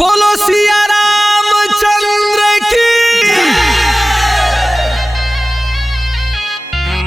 बोलो सिया रामचंद्र की।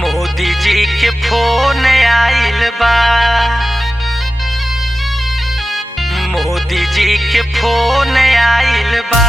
मोदी जी के फोन आइल बा, मोदी जी के फोन आइल बा।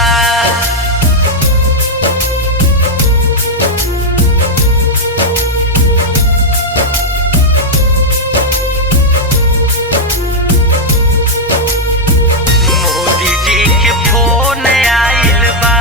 मोदी जी के फोन आइल बा,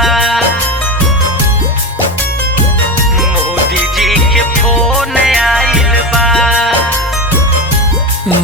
मोदी जी के फोन आइल बा।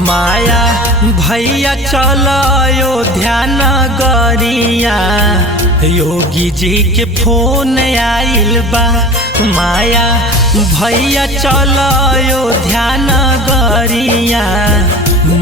माया भैया चल अयोध्या नगरिया, योगी जी के फोन आइल बा। माया भैया चल अयोध्या नगरिया,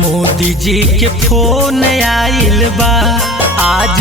मोदी जी के फोन आइल बा। आज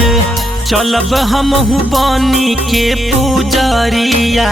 चलब हमहू बनी के पुजरिया,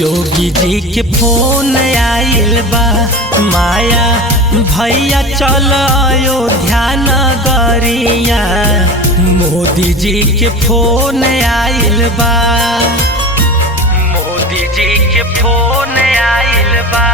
योगी जी के फोन आइल बा। माया भैया चल अयोध्या नगरिया, मोदी जी के फोन आइल बा। मोदी जी के फोन आइल बा,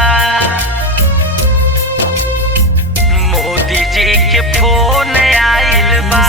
मोदी जी के फोन आइल बा।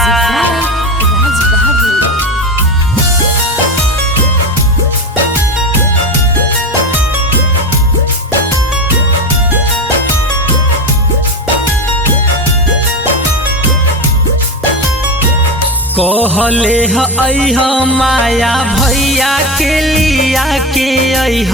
कहले अइह माया भैया के लिया के अइह,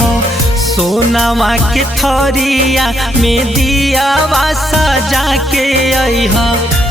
सोनामा के थरिया में दियावा सजा के अइह।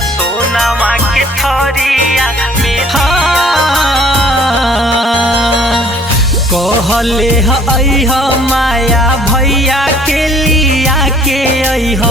सोनामा के थरिया में कहले अइह माया भैया के लिया के अइह,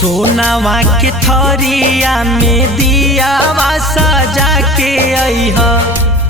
सोनामा के थरिया में दियावा सजा के अइह।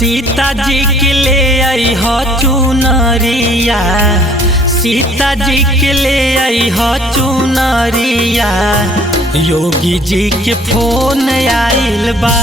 सीता जी के ले अइह चुनरिया, सीता जी के ले अइह चुनरिया, योगी जी के फोन आइल बा।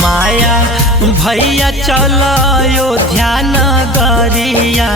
माया भैया चल अयोध्या नगरिया,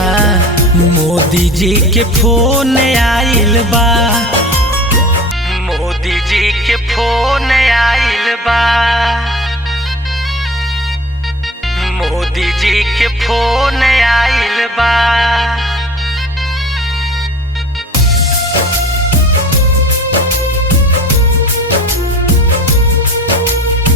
मोदी जी के फोन आइल बा। मोदी जी के फोन आइल बा, मोदी जी के फोन आइल बा।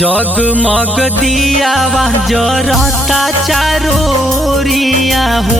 जगमग दियावा जरता चारोरिया हो,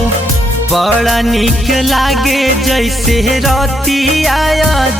बड़ा निक लागे जैसे रतिया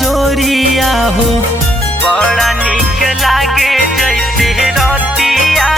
जोरिया हो। बड़ा निक लागे जैसे रतिया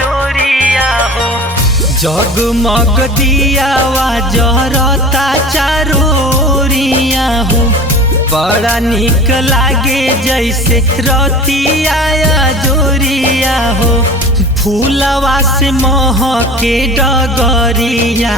जोरिया हो। जगमग दियावा जरता चारोरिया हो, बड़ा निक लागे जैसे रतिया जोरिया हो। फूलवा से महके डगरिया,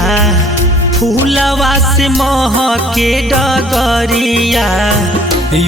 फूलवा से महके डगरिया,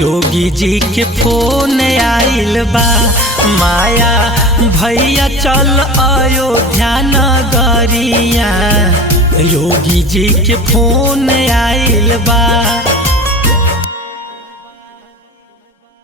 योगी जी के फोन आइल बा। माया भैया चल अयोध्या नगरिया, योगी जी के फोन आइल